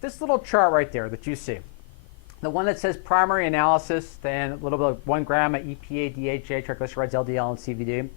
this little chart right there that you see, the one that says primary analysis, then a little bit of 1 gram of EPA, DHA, triglycerides, LDL, and CVD.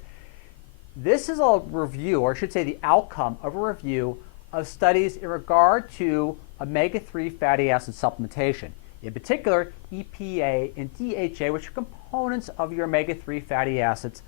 This is a review, or I should say the outcome of a review of studies in regard to omega-3 fatty acid supplementation. In particular, EPA and DHA, which are components of your omega-3 fatty acids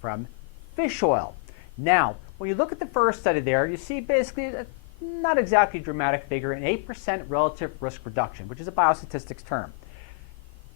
from fish oil. Now, when you look at the first study there, you see basically not exactly dramatic figure, an 8% relative risk reduction, which is a biostatistics term.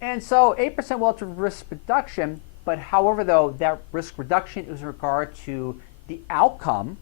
And so 8% relative risk reduction, but however though, that risk reduction is in regard to the outcome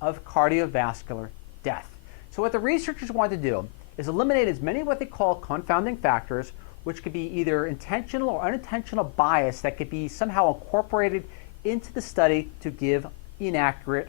of cardiovascular death. So what the researchers wanted to do is eliminate as many of what they call confounding factors, which could be either intentional or unintentional bias that could be somehow incorporated into the study to give inaccurate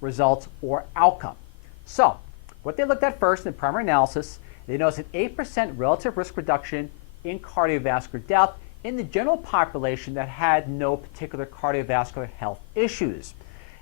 results or outcome. So, what they looked at first in the primary analysis, they noticed an 8% relative risk reduction in cardiovascular death in the general population that had no particular cardiovascular health issues.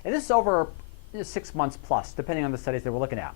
And this is over 6 months plus, depending on the studies they were looking at.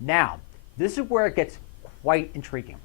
Now, this is where it gets quite intriguing.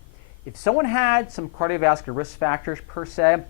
If someone had some cardiovascular risk factors per se,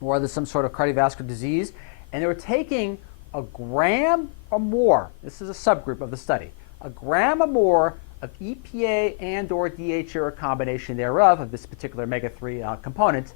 or there's some sort of cardiovascular disease, and they were taking a gram or more, this is a subgroup of the study, a gram or more of EPA and or DHA or a combination thereof of this particular omega-3 component,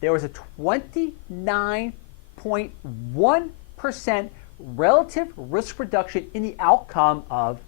there was a 29.1% relative risk reduction in the outcome of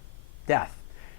death.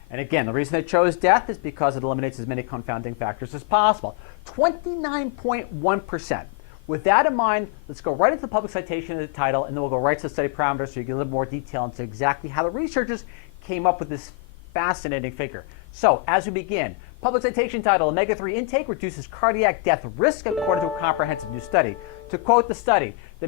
And again, the reason they chose death is because it eliminates as many confounding factors as possible. 29.1%. With that in mind, let's go right into the public citation of the title, and then we'll go right to the study parameters so you get a little more detail into exactly how the researchers came up with this fascinating figure. So, as we begin, public citation title, omega-3 intake reduces cardiac death risk according to a comprehensive new study. To quote the study, the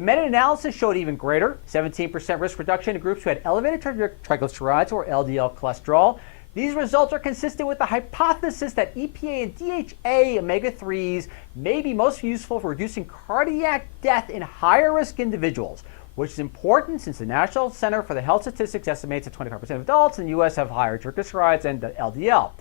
meta-analysis showed even greater, 17% risk reduction in groups who had elevated triglycerides or LDL cholesterol. These results are consistent with the hypothesis that EPA and DHA omega-3s may be most useful for reducing cardiac death in higher risk individuals, which is important since the National Center for the Health Statistics estimates that 25% of adults in the U.S. have higher triglycerides and LDL.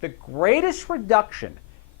The greatest reduction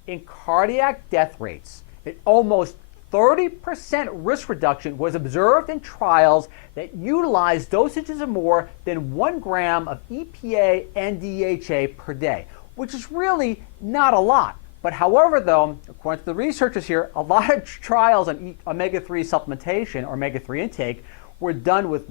in cardiac death rates, at almost 30% risk reduction, was observed in trials that utilized dosages of more than 1 gram of EPA and DHA per day, which is really not a lot. But however, though, according to the researchers here, a lot of trials on omega-3 supplementation or omega-3 intake were done with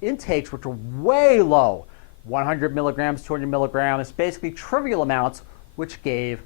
intakes which were way low, 100 milligrams, 200 milligrams, basically trivial amounts, which gave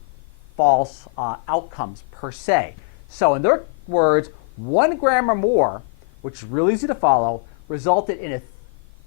false outcomes per se. So in their words, 1 gram or more, which is really easy to follow, resulted in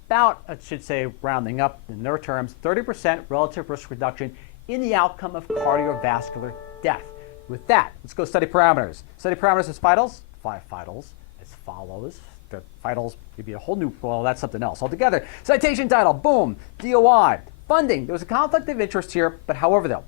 about, I should say, rounding up in their terms, 30% relative risk reduction in the outcome of cardiovascular death. With that, let's go study parameters. Study parameters as vitals, 5 vitals, as follows. The vitals could be a whole new, well, that's something else altogether. Citation title, boom, DOI. Funding, there was a conflict of interest here, but however though,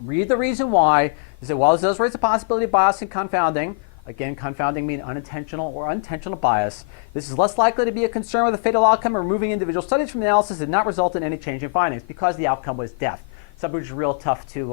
read the reason why. They say, well, it does raise the possibility of bias and confounding. Again, confounding means unintentional or unintentional bias. This is less likely to be a concern with a fatal outcome. Removing individual studies from the analysis did not result in any change in findings because the outcome was death. Something which is real tough to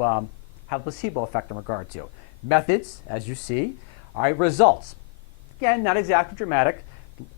have a placebo effect in regard to. Methods, as you see. All right, results. Again, not exactly dramatic.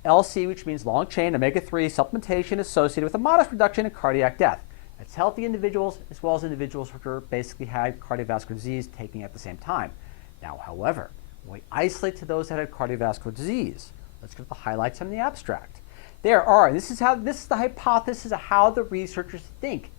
LC, which means long-chain omega-3 supplementation associated with a modest reduction in cardiac death. That's healthy individuals as well as individuals who basically had cardiovascular disease taking at the same time. Now, however, when we isolate to those that had cardiovascular disease, let's get the highlights from the abstract. There are, and this is the hypothesis of how the researchers think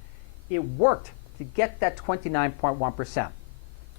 it worked to get that 29.1%.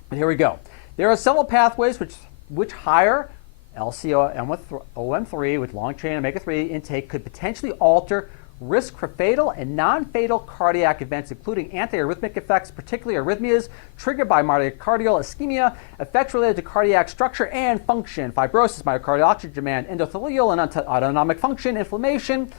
But here we go. There are several pathways which higher LCOM3 with long-chain omega-3 intake could potentially alter risk for fatal and non-fatal cardiac events, including antiarrhythmic effects, particularly arrhythmias triggered by myocardial ischemia, effects related to cardiac structure and function, fibrosis, myocardial oxygen demand, endothelial and autonomic function, inflammation,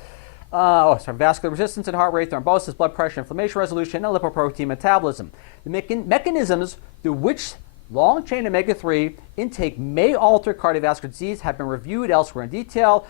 vascular resistance and heart rate, thrombosis, blood pressure, inflammation resolution, and lipoprotein metabolism. The mechanisms through which long-chain omega-3 intake may alter cardiovascular disease have been reviewed elsewhere in detail.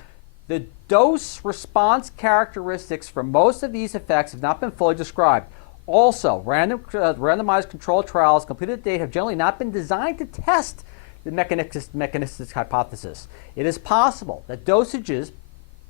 The dose-response characteristics for most of these effects have not been fully described. Also, randomized controlled trials completed to date have generally not been designed to test the mechanistic hypothesis. It is possible that dosages,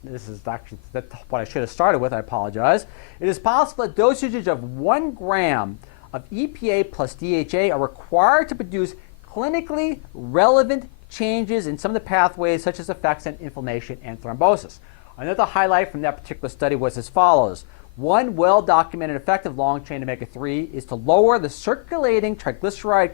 this is actually what I should have started with, I apologize. It is possible that dosages of 1 gram of EPA plus DHA are required to produce clinically relevant changes in some of the pathways, such as effects on inflammation and thrombosis. Another highlight from that particular study was as follows. One well-documented effect of long-chain omega-3 is to lower the circulating triglyceride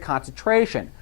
concentration,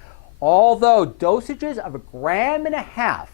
although dosages of 1.5 grams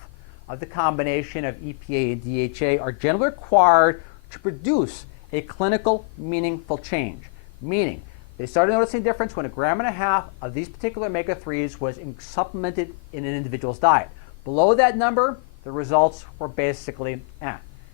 of the combination of EPA and DHA are generally required to produce a clinical meaningful change, meaning they started noticing a difference when 1.5 grams of these particular omega-3s was supplemented in an individual's diet. Below that number, the results were basically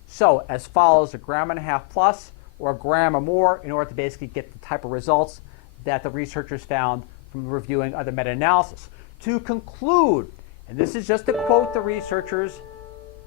So as follows, 1.5 grams plus or 1 gram or more in order to basically get the type of results that the researchers found from reviewing other meta-analysis. To conclude, and this is just to quote the researchers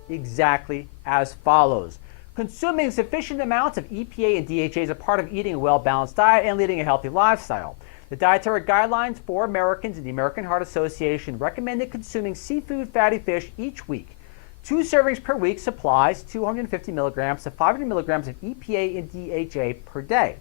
exactly as follows. Consuming sufficient amounts of EPA and DHA is a part of eating a well-balanced diet and leading a healthy lifestyle. The dietary guidelines for Americans and the American Heart Association recommended consuming seafood, fatty fish each week. 2 servings per week supplies 250 milligrams to 500 milligrams of EPA and DHA per day.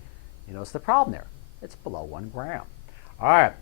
You notice the problem there. It's below 1 gram. All right.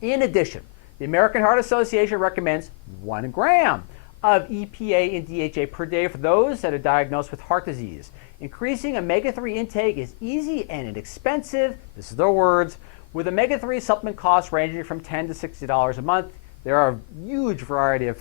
In addition, the American Heart Association recommends 1 gram of EPA and DHA per day for those that are diagnosed with heart disease. Increasing omega-3 intake is easy and inexpensive. This is their words. With omega-3 supplement costs ranging from $10 to $60 a month, there are a huge variety of,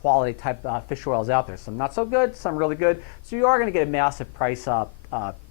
quality type fish oils out there. Some not so good, some really good. So you are going to get a massive price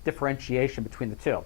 differentiation between the two.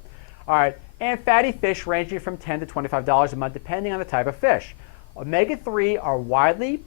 All right, and fatty fish ranging from $10 to $25 a month, depending on the type of fish. Omega-3 are widely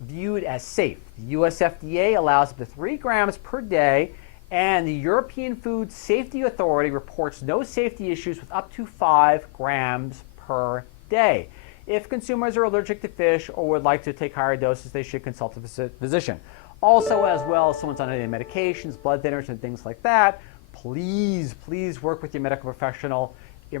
viewed as safe. The US FDA allows up to 3 grams per day, and the European Food Safety Authority reports no safety issues with up to 5 grams per day. If consumers are allergic to fish or would like to take higher doses, they should consult a physician. Also, as well, if someone's on any medications, blood thinners, and things like that, please work with your medical professional in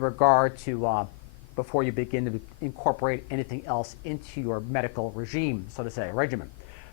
regard to before you begin to incorporate anything else into your medical regime, so to say, regimen.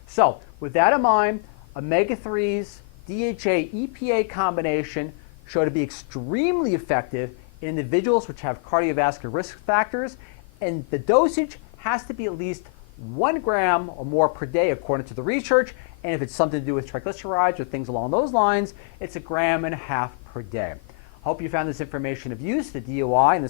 So, with that in mind, omega-3s, DHA, EPA combination show to be extremely effective in individuals which have cardiovascular risk factors, and the dosage has to be at least 1 gram or more per day according to the research, and if it's something to do with triglycerides or things along those lines, it's 1.5 grams per day. Hope you found this information of use. The DOI and the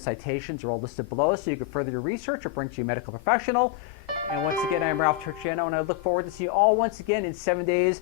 citations are all listed below so you can further your research or bring to your medical professional. And once again, I'm Ralph Turchiano, and I look forward to see you all once again in 7 days.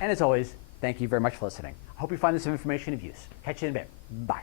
And as always, thank you very much for listening. I hope you find this information of use. Catch you in a bit. Bye.